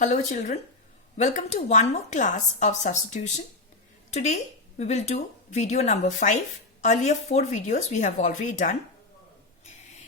Hello children, welcome to one more class of substitution. Today we will do video number 5. Earlier 4 videos we have already done.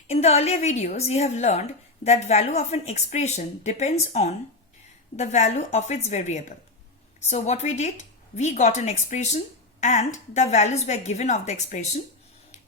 In the earlier videos you have learned that value of an expression depends on the value of its variable. So what we did, we got an expression and the values were given of the expression,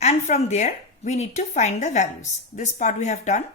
and from there we need to find the values. This part we have done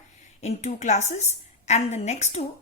in 2 classes, and the next 2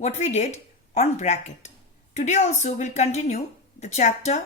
what we did on bracket. Today also we'll continue the chapter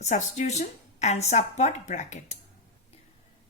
substitution and subpart bracket.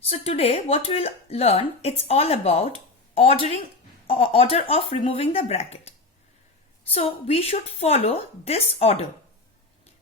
So today what we'll learn, it's all about order of removing the bracket. So we should follow this order.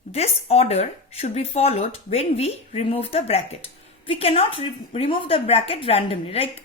This order should be followed when we remove the bracket. We cannot remove the bracket randomly. Like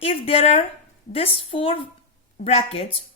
if there are these 4 brackets,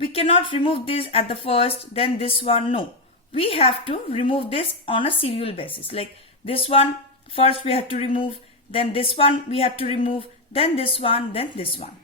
we cannot remove this at the first, then this one. No, we have to remove this on a serial basis. Like this one first we have to remove, then this one we have to remove, then this one, then this one.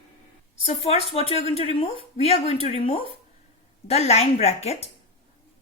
So first what we are going to remove? We are going to remove the line bracket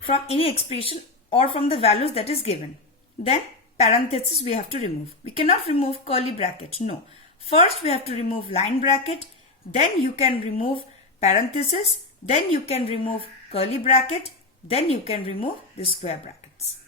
from any expression or from the values that is given. Then parenthesis we have to remove. We cannot remove curly bracket. No. First we have to remove line bracket, then you can remove parenthesis, then you can remove curly bracket, then you can remove the square brackets.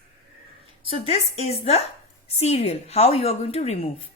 So this is the serial, how you are going to remove.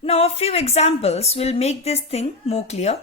Now a few examples will make this thing more clear.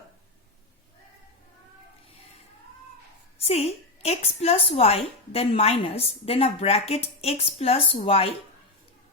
See, x plus y, then minus, then a bracket x plus y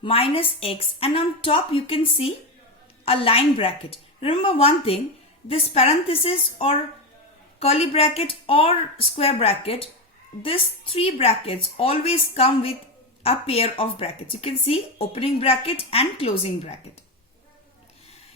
minus x, and on top you can see a line bracket. Remember one thing, this parenthesis or curly bracket or square bracket, these 3 brackets always come with a pair of brackets. You can see opening bracket and closing bracket.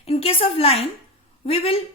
In case of line, we will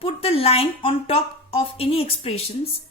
put the line on top of any expressions,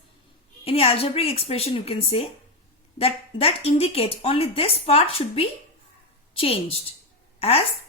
any algebraic expression you can say, that indicate only this part should be changed, as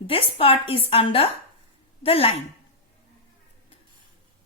this part is under the line.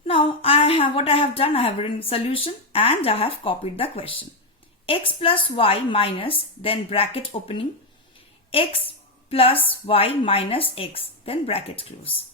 Now what I have done, I have written solution and I have copied the question. X plus y minus, then bracket opening, x plus y minus x, then bracket close.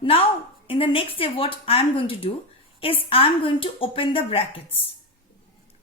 Now in the next step what I am going to do is I am going to open the brackets.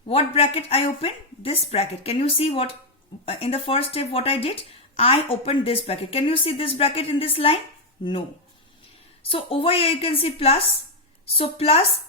What bracket I open? This bracket. Can you see what in the first step what I did? I opened this bracket. Can you see this bracket in this line? No. So over here you can see plus. So plus,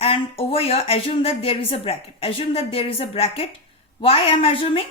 and over here assume that there is a bracket. Assume that there is a bracket. Why I am assuming?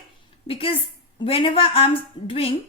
Because whenever I am doing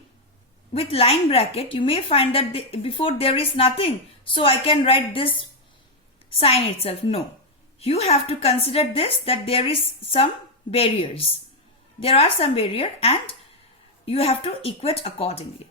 with line bracket, you may find that before there is nothing. So I can write this sign itself. No. You have to consider this, that there is some barriers. There are some barrier and you have to equate accordingly.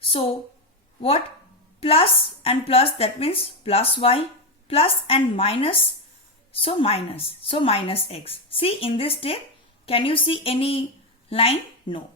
So what? Plus and plus, that means plus y, plus and minus, so minus x. See in this step, can you see any line? No.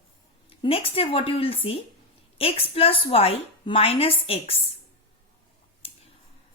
Next step what you will see, x plus y minus x.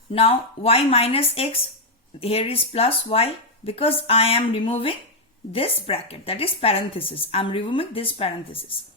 Now y minus x, here is plus y, because I am removing this bracket, that is parenthesis. I am removing this parenthesis.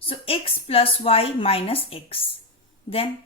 So x plus y minus x. Then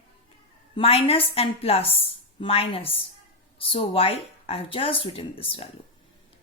minus and plus, minus. So y, I have just written this value.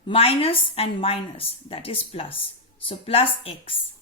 Minus and minus, that is plus. So plus x.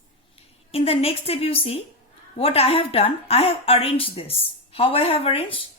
In the next step you see, what I have done, I have arranged this. How I have arranged?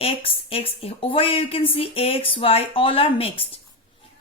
X, x. Over here you can see x, y, all are mixed.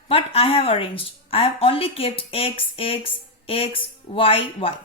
But I have arranged. I have only kept x, x, x, y, y.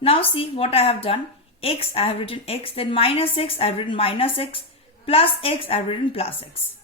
Now see what I have done. X, I have written x, then minus x, I have written minus x, plus x, I have written plus x.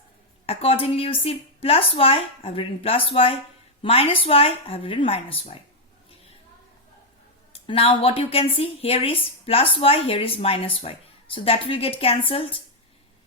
Accordingly, you see plus y, I have written plus y, minus y, I have written minus y. Now what you can see, here is plus y, here is minus y. So that will get cancelled.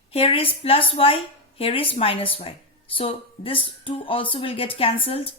Here is plus y, here is minus y. So this 2 also will get cancelled.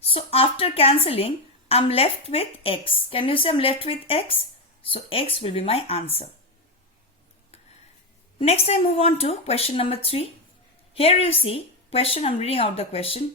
So after cancelling, I am left with x. Can you say I am left with x? So x will be my answer. Next I move move on to question number 3. Here you see question, I'm reading out the question.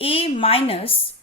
A minus,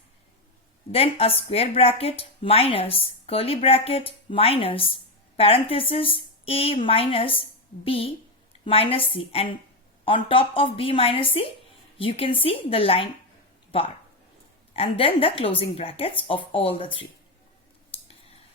then a square bracket, minus curly bracket, minus parenthesis A minus B minus C, and on top of B minus C you can see the line bar and then the closing brackets of all the 3.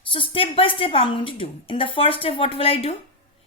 So step by step I'm going to do. In the first step, what will I do?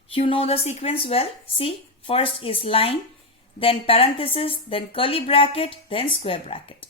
You know the sequence well. See, first is line, then parenthesis, then curly bracket, then square bracket.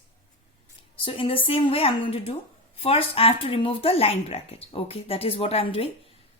So in the same way I'm going to do. First I have to remove the line bracket. Okay, that is what I'm doing.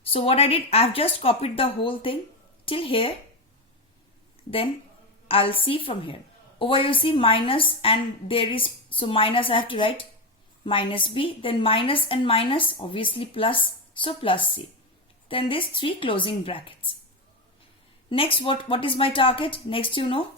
So what I did, I've just copied the whole thing till here. Then I'll see from here. Over you see minus, and there is, so minus I have to write minus B, then minus and minus, obviously plus, so plus C. Then these 3 closing brackets. Next, what is my target? Next, you know,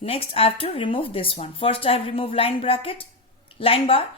next I have to remove this one. First I have removed line bracket, line bar,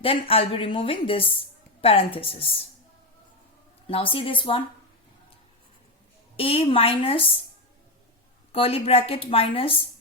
then I'll be removing this parenthesis. Now see this one. A minus curly bracket minus,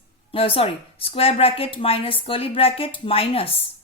square bracket minus curly bracket minus.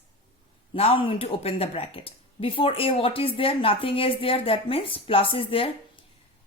Now I'm going to open the bracket. Before A, what is there? Nothing is there. That means plus is there.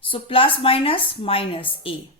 So plus minus minus A.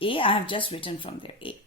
A I have just written from there. A.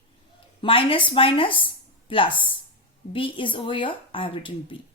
Minus minus plus. B is over here. I have written B.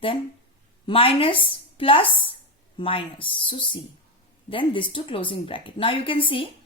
Then minus plus minus. So C. Then this 2 closing bracket. Now you can see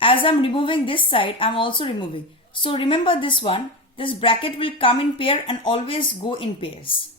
as I'm removing this side, I'm also removing. So remember this one. This bracket will come in pair and always go in pairs.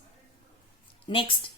Next,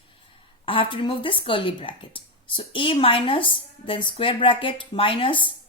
I have to remove this curly bracket. So A minus, then square bracket minus,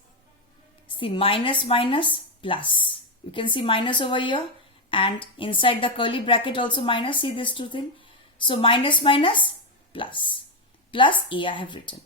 see minus minus plus. You can see minus over here, and inside the curly bracket also minus. See these 2 things. So minus minus plus. Plus A I have written.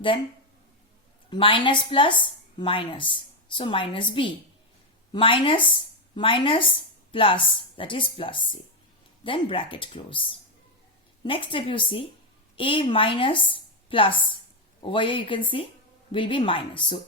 Then minus plus minus. So minus B. Minus minus plus, that is plus C. Then bracket close. Next step you see A minus plus. Over here you can see will be minus. So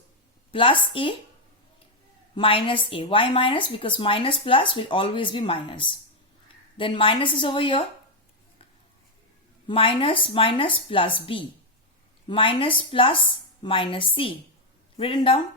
plus A minus A. Why minus? Because minus plus will always be minus. Then minus is over here. Minus minus plus B. Minus plus minus C. Written down.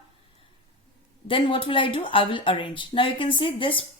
Then what will I do? I will arrange. Now you can see this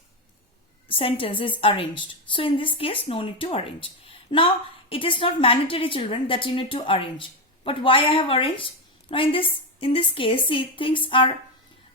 sentence is arranged. So in this case, no need to arrange. Now it is not mandatory, children, that you need to arrange. But why I have arranged? Now in this case, see, things are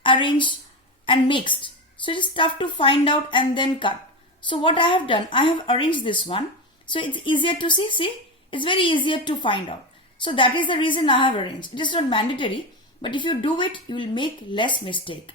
arranged and mixed. So it is tough to find out and then cut. So what I have done, I have arranged this one. So it's easier to see. See, it's very easier to find out. So that is the reason I have arranged. It is not mandatory. But if you do it, you will make less mistake.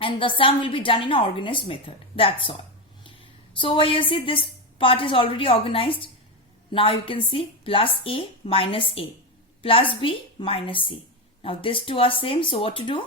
And the sum will be done in an organized method. That's all. So over here, see, this part is already organized. Now you can see plus A minus A. Plus B minus C. Now these 2 are same. So what to do?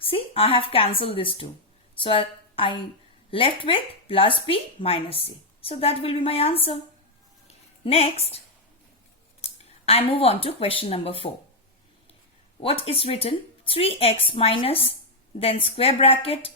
See, I have cancelled this 2. So I left with plus B minus C. So that will be my answer. Next, I move on to question number 4. What is written? 3x minus, then square bracket,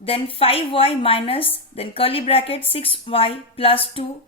then 5y minus, then curly bracket 6y plus 2,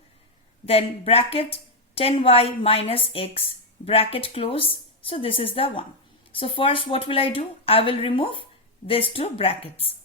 then bracket 10y minus x, bracket close. So this is the one. So first what will I do? I will remove these 2 brackets.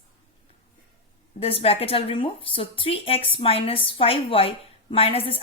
This bracket I'll remove. So 3x minus 5y minus this,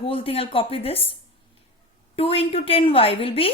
whole thing I'll copy this. 2 into 10y will be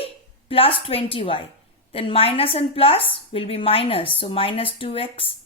plus 20y. Then minus and plus will be minus. So minus 2x.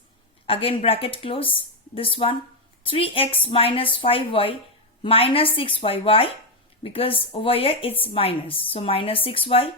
Again bracket close. This one. 3x minus 5y minus 6y. Why? Because over here it's minus. So minus 6y.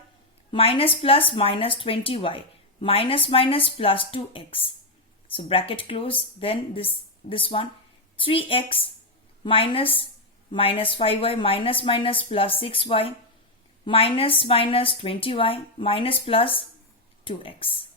Minus plus minus 20y. Minus minus plus 2x. So bracket close. Then this one. 3x minus minus 5y minus minus plus 6y. Minus minus 20y minus plus 2x.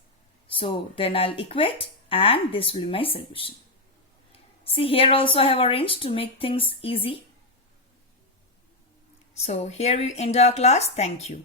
So then I'll equate and this will be my solution. See, here also I have arranged to make things easy. So here we end our class. Thank you.